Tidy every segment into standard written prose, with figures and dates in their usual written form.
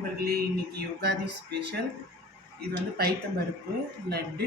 நண்பர்களே, இன்னைக்கு யுகாதி ஸ்பெஷல். இது வந்து பைத்தம்பருப்பு லட்டு.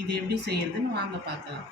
இது எப்படி செய்யறதுன்னு வாங்க பார்க்கலாம்.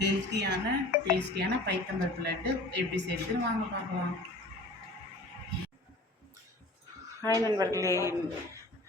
ஹெல்த்தியான டேஸ்டியான பைத்தம்பருப்பு லட்டு எப்படி செய்யறதுன்னு வாங்க பார்க்கலாம். ஹாய் நண்பர்களே,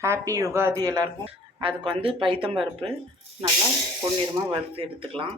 ஹாப்பி யுகாதி எல்லாருக்கும். அதுக்கு வந்து பைத்தம்பருப்பு நல்லா பொன்னிறமாக வறுத்து எடுத்துக்கலாம்.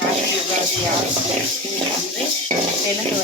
ஹாப்பி யுகாதி. வந்து தெலுங்கு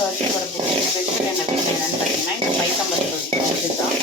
வறுத்து பருப்பு ஸ்பெஷல் என்ன என்னென்னு பார்த்தீங்கன்னா, இந்த பைத்தம்பருப்பு இதுதான்.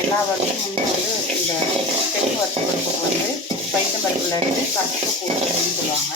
எல்லா வருஷமும் வந்து இந்த தெலுங்கு வறுத்து பருப்புக்கு வந்து பைத்தம்பருப்பில் இருந்து கசப்பு போட்டுன்னு சொல்லுவாங்க.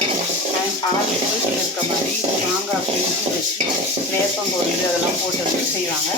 அண்ட் 6 சுவைகள் இருக்க மாதிரி மாங்காய் பிரிஞ்சு வச்சு வேப்பங்கொழுந்து அதெல்லாம் போட்டு வந்து செய்வாங்க.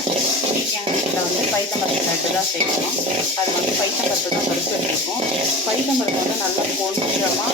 இன்றைக்கி எங்கள் வீட்டில் வந்து பைத்தம்பருப்பு லட்டு தான் செய்யணும். அது வந்து பைத்தம்பருப்பு தான் வறுத்து வச்சுருக்கோம். பைத்தம்பருப்பு வந்து நல்லா பொன்னிறமாக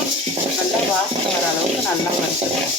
நல்லா வாசனை வர அளவுக்கு நல்லா வறுத்துக்கணும்.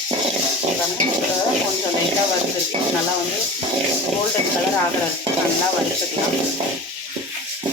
கொஞ்சம் லைட்டாக வறுத்துருக்கு. நல்லா வந்து கோல்டன் கலர் ஆகிற நல்லா வறுத்துக்கலாம்.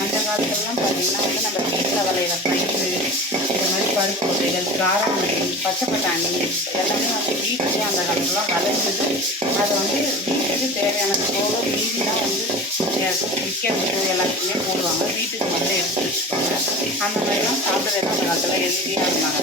அந்த காலத்துலலாம் பார்த்திங்கன்னா வந்து நம்ம வீட்டில் விளையிற பயிறு, இந்த மாதிரி பருப்பு வகைகள், காராமணி, பச்சை பட்டாணி எல்லாமே வந்து வீட்டிலே அந்த காலத்துலாம் விளைஞ்சது. அதை வந்து வீட்டுக்கு தேவையான போக மீதிலாம் வந்து விற்கிறதுக்கு எல்லாத்துக்குமே போடுவாங்க. வீட்டுக்கு மட்டும் எடுத்து வச்சுப்பாங்க. அந்த மாதிரிலாம் சாப்பிட்றது அந்த காலத்தில் ஹெல்த்தியாக இருந்தாங்க.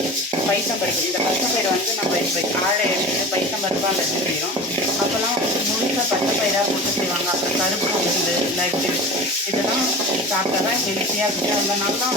பைத்தம்பருப்பு, இந்த பச்சைப்பயிரை வந்து நம்ம இப்போ ஆழை எடுத்து பைத்தம்பருப்பாக லட்டு செய்கிறோம். அப்போல்லாம் முழுசாக பச்சைப்பயிராக போட்டு செய்வாங்க. அப்புறம் கருப்பு உளுந்து லட்டு இதெல்லாம் சாப்பிட்டா தான் ஹெல்த்தியாக இருக்குது. அந்த நல்லா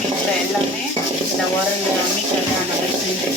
வீட்டில் எல்லாமே இந்த உரல் அம்மிக்கல் அந்த மாதிரி செஞ்சு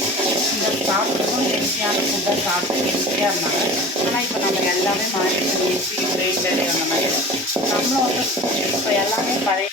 இந்த சாப்பிட்றதும் ஹெல்த்தியான ஃபுட்டாக சாப்பிட்டு ஹெல்த்தியாக இருந்தாங்க. ஆனால் இப்போ நம்ம எல்லாமே மாறிட்டு மிக்ஸி கிரைண்டர் அந்த மாதிரி நம்மளும் வந்து இப்போ எல்லாமே பழைய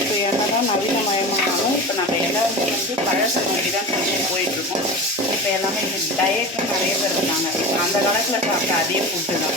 இப்போ என்னதான் நவீனமயமானாலும் இப்போ நம்ம எல்லாருமே வந்து பழசை நோக்கி தான் செஞ்சு போயிட்டுருக்கோம். இப்போ எல்லாமே இந்த டயட்டும் நிறைய பேர் இருந்தாங்க. இப்போ அந்த காலத்தில் சாப்பிட்ட அதே ஃபுட்டு தான்.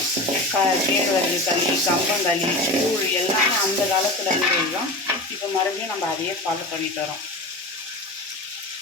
கேழ்வரகு களி, கம்பங்களி, கூழ் எல்லாமே அந்த காலத்தில் இருந்தது தான். இப்போ மறுபடியும் நம்ம அதையே ஃபாலோ பண்ணிட்டு வரோம்.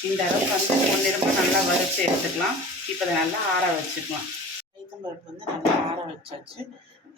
இந்த அளவுக்கு வந்து பொன்னிறமாக நல்லா வறுத்து எடுத்துக்கலாம். இப்போ அதை நல்லா ஆற வச்சுக்கலாம். பைத்தம்பருப்பு வந்து நல்லா ஆற வச்சாச்சு.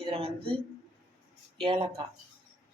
இதில் வந்து ஏலக்காய்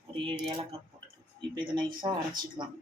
ஒரு 7 ஏலக்காய் போட்டுக்கலாம். இப்போ இதை நைஸாக அரைச்சிக்கலாம்.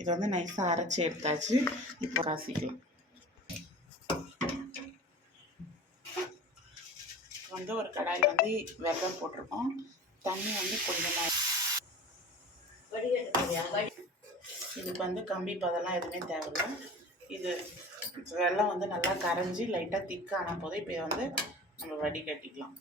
இதை வந்து நைஸாக அரைச்சி எடுத்தாச்சு. இப்போ காசிக்கலாம். வந்து ஒரு கடாயில் வந்து வெல்லம் போட்டிருக்கோம். தண்ணி வந்து கொஞ்சமாக இதுக்கு வந்து கம்பி பதெல்லாம் எதுவுமே தேவையில்லை. இது வெல்லம் வந்து நல்லா கரைஞ்சி லைட்டாக திக்கான போது இப்போ வந்து நம்ம வடிகட்டிக்கலாம்.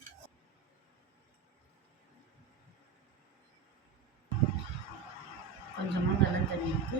கொஞ்சமாக வெல்லம் தண்ணி எடுத்து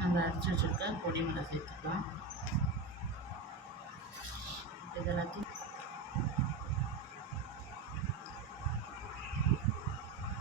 நம்ம அரைச்சி வச்சுருக்க பொடி மிளகா சேர்த்துக்கலாம். இதெல்லாத்தையும்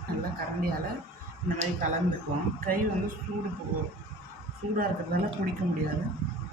நல்லா கரண்டியால் இந்த மாதிரி கலந்துக்குவோம். கை வந்து சூடாக இருக்கிறதால குடிக்க முடியாது.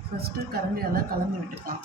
ஃபஸ்ட்டு கரண்டியால் கலந்து விட்டுக்கலாம்.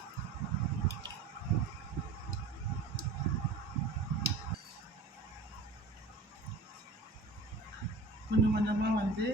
கொஞ்சம் கொஞ்சமாக வந்து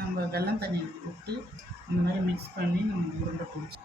நம்ம வெல்லம் தண்ணி விட்டு இந்த மாதிரி மிக்ஸ் பண்ணி நம்ம உருண்டை பிடிச்சி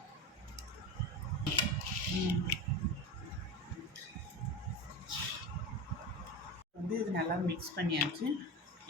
வந்து இது நல்லா மிக்ஸ் பண்ணியாச்சு.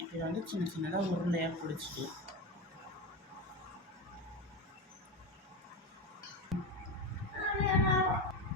இப்போ வந்து சின்ன சின்னதாக உருண்டையாக பிடிச்சிட்டு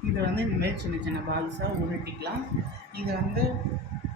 இதை வந்து இந்த மாதிரி சின்ன சின்ன பால்ஸாக உருட்டிக்கலாம். இதை வந்து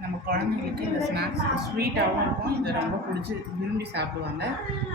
நம்ம குழந்தைங்களுக்கு இந்த ஸ்நாக்ஸ் ஸ்வீட்டாகவும் இருக்கும். இதை ரொம்ப பிடிச்சி விரும்பி சாப்பிடுவாங்க.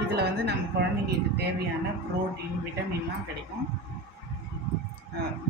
இதில் வந்து நம்ம குழந்தைங்களுக்கு தேவையான ப்ரோட்டீன் விட்டமின்லாம் கிடைக்கும்.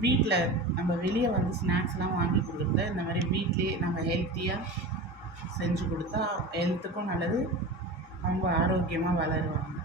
வீட்டில் நம்ம வெளியே வந்து ஸ்நாக்ஸ்லாம் வாங்கி கொடுக்குறத இந்த மாதிரி வீட்லேயே நம்ம ஹெல்த்தியாக செஞ்சு கொடுத்தா ஹெல்த்துக்கும் நல்லது, ரொம்ப ஆரோக்கியமாக வளருவாங்க.